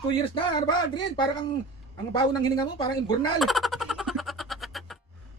2 years na, ano ba, Adrian? Parang ang baho ng hininga mo, parang imburnal.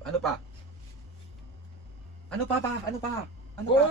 Ano pa? Ano pa? Ano pa? Oo,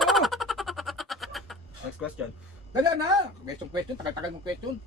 Next question. dala na. Question, tagal-tagal mong question.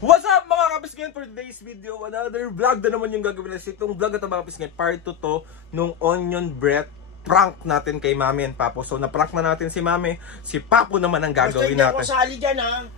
What's up mga kapis ngayon for today's video? Another vlog na naman yung gagawin natin. Itong vlog na ito mga kapis ngayon, part 2 to nung onion bread prank natin kay Mami and Papo. So na-prank na natin si Mami, si Papo naman ang gagawin natin. Basta hindi ako sali dyan ha.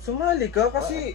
Sumali ka kasi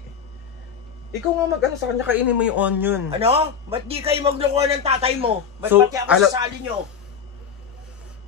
ikaw nga mag-ano sa kanya, kainin mo yung onion. Ano? Ba't di kayo magloko ng tatay mo? Ba't So, pati ako sasali nyo?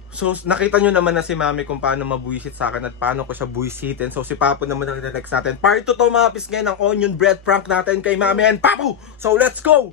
So nakita nyo naman na si Mami kung paano mabuisit sa akin at paano ko siya buisitin. So si Papo naman ang next natin. Part 2 to mga kapis ngayon, ang onion bread prank natin kay Mami and Papo. So let's go!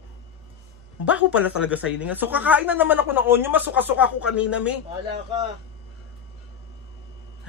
Baho pala talaga sa hininga. So kakain na naman ako ng onion. Masuka-suka ko kanina, May. Wala ka.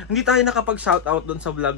Hindi tayo nakapag-shoutout doon sa vlog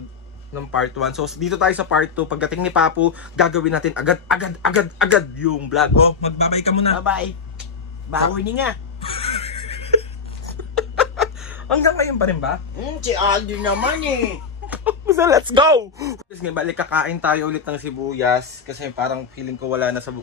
ng part 1. So dito tayo sa part 2. Pagdating ni Papo, gagawin natin agad yung vlog. Oh, magbabay ka muna. Bye-bye. Bahoy ni nga. Hanggang ngayon pa rin ba? Si Aldo naman eh. So let's go! Tapos ngayon, balik kakain tayo ulit ng sibuyas. Kasi parang feeling ko wala na sa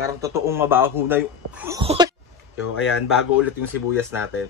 parang totoong mabaho na yung so ayan, bago ulit yung sibuyas natin.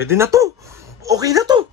Pwede na to! Okay na to!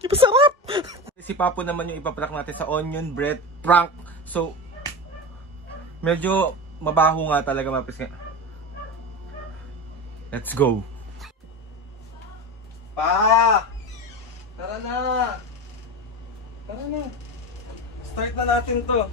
Di ba sarap? Si Papo naman yung ipaprank natin sa onion bread prank. So, medyo mabaho nga talaga mapis nga. Let's go! Pa! Tara na! Tara na! Start na natin to.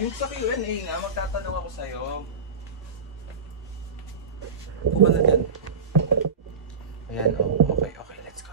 Yung sa Q&A nga, magtatanong ako sa'yo. Kuha na dyan. Ayan, oh, okay, let's go.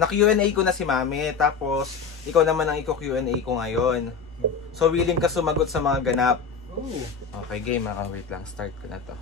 Na Q&A ko na si Mami, tapos ikaw naman ang i-Q&A ko ngayon. So, willing ka sumagot sa mga ganap. Okay, game. Wait lang, start ko na to.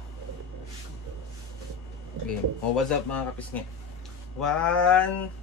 Game. Oh, what's up mga kapisngi? 1,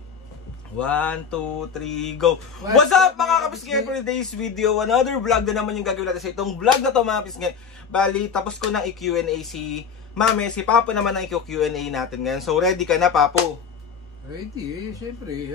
2, 3, go! What's up mga kapisngay for today's video? Another vlog na naman yung gagawin natin sa itong vlog na to mga kapisngay. Bali, tapos ko na i-Q&A si Mami, si Papo naman ang i-Q&A natin ngayon. So ready ka na, Papo? Ready eh, syempre.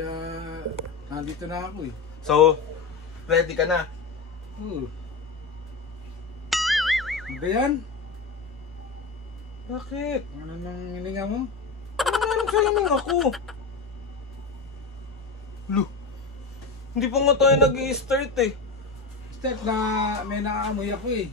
Nandito na ako eh. So, ready ka na? Ano ba yan? Bakit? Ano nang hininga mo? Ano nga nang kainin ako? Lu, hindi pa nga tayo nag-i-start eh. Start na may naaamoy ako eh.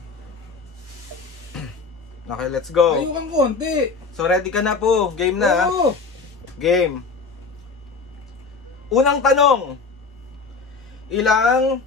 Okay, let's go. Tayo kang konti. So ready ka na po? Game na. Oo. Game. Unang tanong. Ilang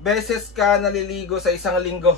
beses ka naliligo sa isang linggo?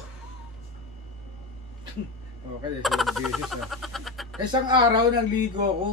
Okay, ilang beses na. Isang araw nang ligo ako.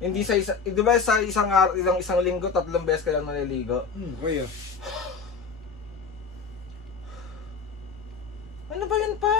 Hindi sa di ba sa isang linggo 3 beses ka lang naliligo? Kaya. Ano ba yan pa?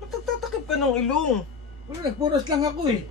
Ba't nagtatakip ka ng ilong? Wala, nagpuros lang ako eh.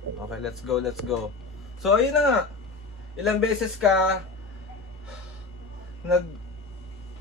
Okay, let's go. So, ayun na nga. Ilang beses ka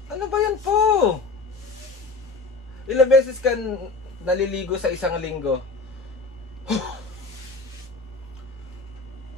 ano ba yan po? Ilang beses ka naliligo sa isang linggo?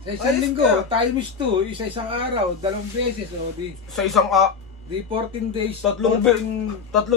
Sa isang Ayos linggo, ka. times 2, isang araw, 2 beses, o di Sa isang 14 days. tatlong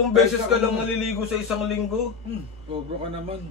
beses ka lang naliligo sa isang linggo? Sobro ka naman.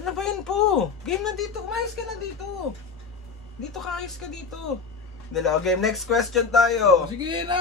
Ano ba yan po? Game na dito, umayos ka na dito. Dito ka, ayos ka dito. Dalawa game, next question tayo. Sige na,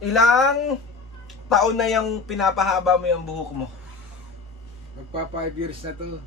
Ilang taon na yung pinapahaba mo yung buhok mo? Magpa 5 years na to.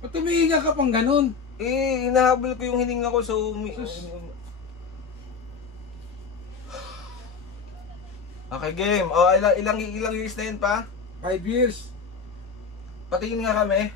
Ba't tumihinga ka pang ganun? Eh, inahabol ko yung hininga ko so... Okay, game. Ilang years na yun pa? 5 years. Patingin nga kami.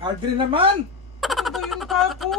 Aldrin naman! Ano ba yun, Papo?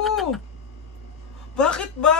Bakit ba?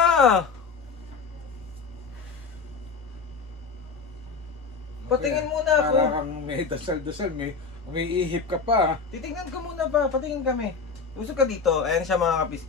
Patingin muna ako. Para kang may dasal-dasal, may umiihip ka pa. Titingnan ka muna ba? Patingin kami. Usok ka dito. Ayan siya mga kapis.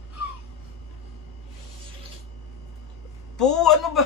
Po, ano ba?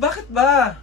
Bakit ba?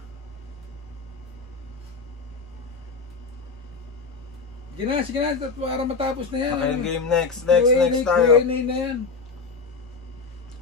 Sige na, para matapos na yan. Okay, game next tayo. Q&A na yan.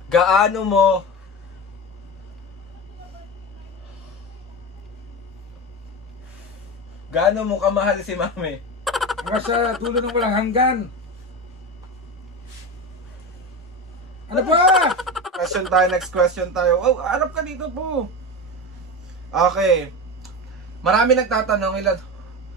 Gaano mo kamahal si Mami? Hanggang sa dulo ng walang hanggan. Ano ba? Next question tayo. Oh, harap ka dito po. Okay. Marami nagtatanong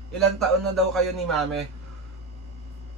ilan taon na daw kayo ni Mami?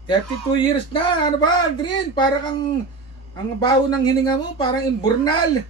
32 years na. Ano ba, Aldrin? Parang ang baho ng hininga mo, parang imburnal.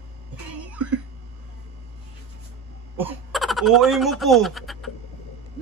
Uy mo po.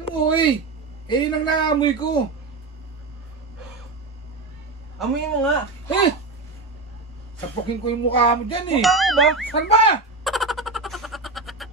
Uy, yun ang naamoy ko. Amoy mo nga. Sapukin ko yung mukha mo dyan eh. Mabaho ba? Ano ba?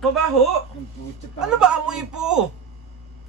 Mabaho? Ano ba amoy po?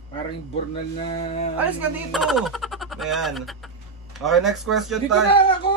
Parang imburnal na... Alis ka dito. Ayan. Okay, next question Dito tayo. na ako.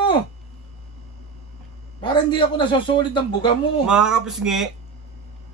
Parang hindi ako nasusulit ng buga mo. Mga kapisngi,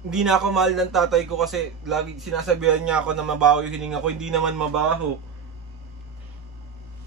hindi na ako mahal ng tatay ko kasi lagi sinasabihan niya ako na mabaho yung hininga ko. Hindi naman mabaho.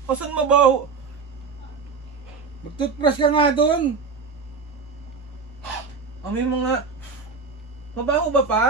Asan mabaho? Mag-toothbrush ka nga doon. Amoy mo nga. Mabaho ba pa?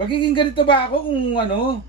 Magiging ganito ba ako kung ano?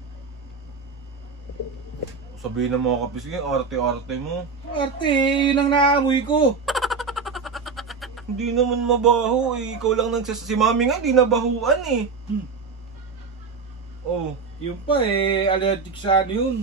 Sabihin ng mga kapisngi, arte-arte mo. Arte, yun ang naamoy ko. Hindi naman mabaho eh. Ikaw lang si Mami nga, di nabahuan eh. Oh. Yun pa eh, allergic sa ano yun.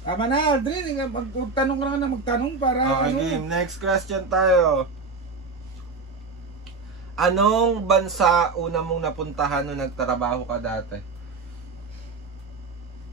Tama na, Aldrin. Magtanong ka na magtanong para Okay, ano. game. Next question tayo. Anong bansa una mong napuntahan nung nagtrabaho ka dati?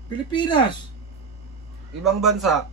Pilipinas. Ibang bansa?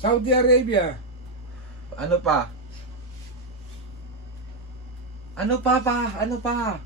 Saudi Arabia. Ano pa? Ano pa? Ano pa?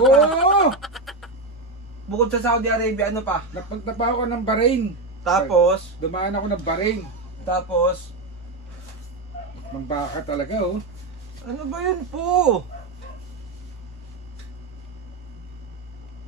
Oo! Bukod sa Saudi Arabia, ano pa? Napagtapa ako ng Bahrain. Tapos? Dumaan ako ng Bahrain. Tapos? Mangbaka talaga oh. Ano ba yun po?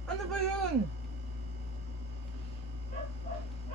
Ano ba yun?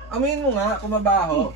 Amin mo nga kung mabaho.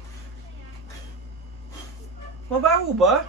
Mabaho ba?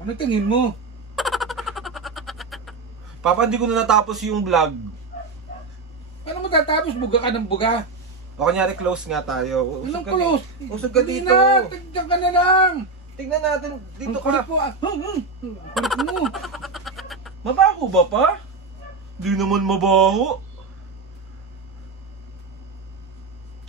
Ano tingin mo? Papa, hindi ko na natapos yung vlog. Ano mo tatapos? Buga ka ng buga. O kanyari close nga tayo. Anong close? Usog ka Hindi dito. na, tignan ka na lang. Tignan natin. Dito Ang kulit ka. mo. Ang kulit mo. Mabaho ba pa? Di naman mabaho.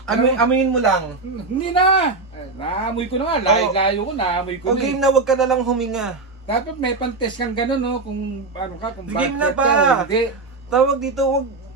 Aminin mo lang. Hindi na. Naamoy ko na nga. Layo ko, naamoy ko O na game eh. na, wag ka na lang huminga. Dapat may pantest kang gano'n no. Kung ano ka, kung Game na bad ba? ka o hindi. Tawag dito,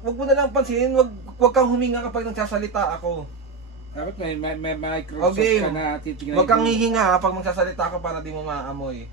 wag mo na lang pansinin. Wag kang huminga kapag nagsasalita ako. Dapat may Microsoft Okay. ka na titignan. Wag kang hihinga kapag magsasalita ka para di mo maamoy.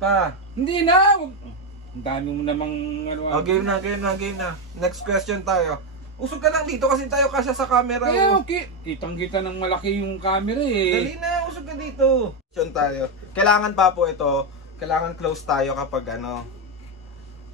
Pa. Hindi na. Ang dami mo namang ano. O game na. Next question tayo. Usog ka lang dito kasi tayo kasya sa camera. Kaya oh. okay. Kitang-kita ng malaki yung camera eh. Dali na, usog ka dito. Question tayo. Kailangan pa po ito. Kailangan close tayo kapag ano.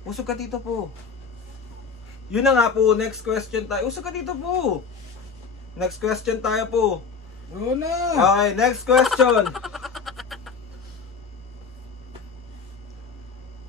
Usog ka dito po. Yun na nga po, next question tayo. Usog ka dito po. Next question tayo po. Oo na. Okay, next question.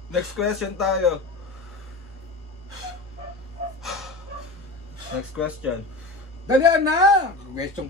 Next question tayo. Next question. Dali na.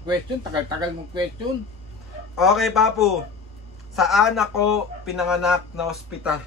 Question. Tagal-tagal mong question. Okay, Papu. Saan ako pinanganak na ospital?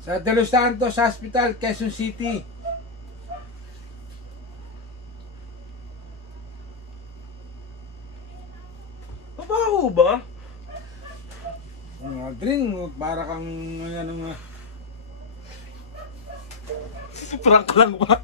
Sa De Los Santos Hospital, Quezon City. Totoo ba? Drin, para kang ano nga. Prank lang ba?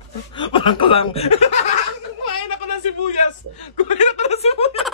Prank lang. Kumain ako ng sibuyas. Kumain ako ng sibuyas.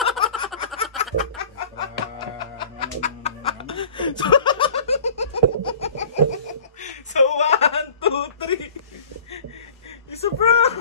So 1, 2, 3. It's a prank.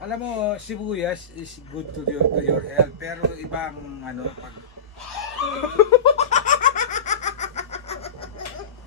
Alam mo, sibuyas is good to your health, pero ibang ano, pag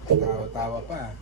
tawa-tawa pa.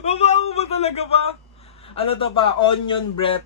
Mabaho ba talaga ba? Ano to pa? Onion bread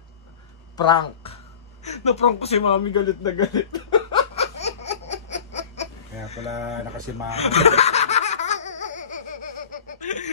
prank. Na-prank ko si mami, galit na galit. Kaya pala nakasimango.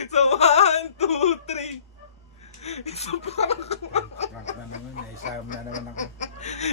So 1, 2, 3. It's a prank. Prank na naman, naisama na naman ako.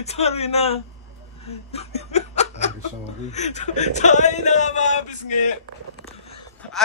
Sorry na. Sorry. Sorry na nga mga pisngi.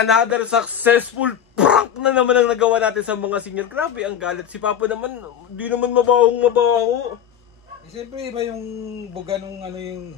Another successful prank na naman ang nagawa natin sa mga senior. Grabe, ang galit. Si Papa naman, di naman mabahong mabaho. Siyempre iba yung buga nung ano yung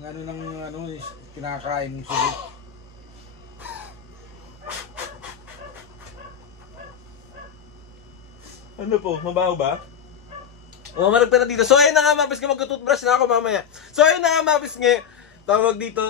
ano ng ano kinakain ng sulit. Ano po? Mabaho ba? O, maragta na dito. So, ayun na nga, mapis nga. Magka-toothbrush na ako mamaya. So, ayun na nga, mapis nga. Tawag dito.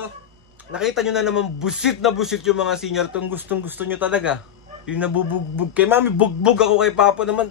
Nakita nyo na naman, busit na busit yung mga senior. Itong gustong-gusto nyo talaga. Yung nabubugbog kay mami. Bugbog ako kay Papa naman.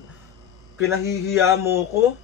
Kinahihiya mo ko.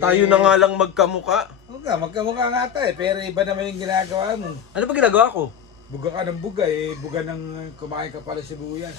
Tayo na nga lang magkamuka. Oo nga, magkamukha nga tayo. Pero iba naman yung ginagawa mo. Ano ba ginagawa ko? Buga ka ng buga eh. Buga ng kumain ka pala sibuyas.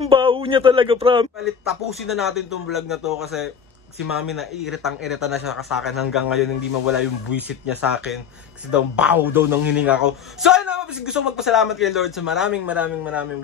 Baho niya talaga, pram. Palit, tapusin na natin tong vlog na to kasi si mami na iritang-irita na siya sa akin hanggang ngayon hindi mawala yung buwisit niya sa akin kasi daw baho daw ng hininga ko. So ayun na, gusto kong magpasalamat kay Lord sa maraming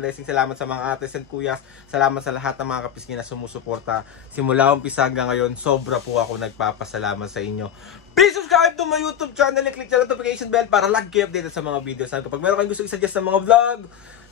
blessing. Salamat sa mga ates and kuyas. Salamat sa lahat ng mga kapisngi na sumusuporta. Simula umpisa hanggang ngayon, sobra po ako nagpapasalamat sa inyo. Please subscribe to my YouTube channel and click the notification bell para lagi kayo updated sa mga videos. Kapag meron kayong gusto i-suggest ng mga vlog,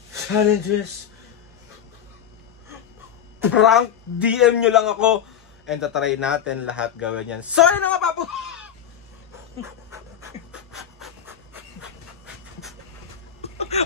challenges, prank, DM nyo lang ako and tatry natin lahat gawin yan. So yun na nga, Papo!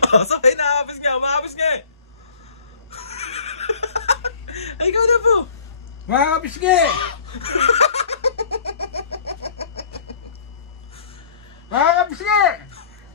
Sabay na, mahapis nga eh! Ay, ikaw na po! Mga kapisngi! Mga kapisngi!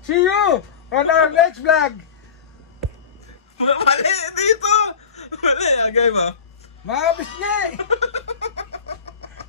See you on our next vlog! Mali dito! Mali, agay mo. Mga kapisngi!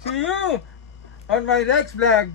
See you on my next vlog!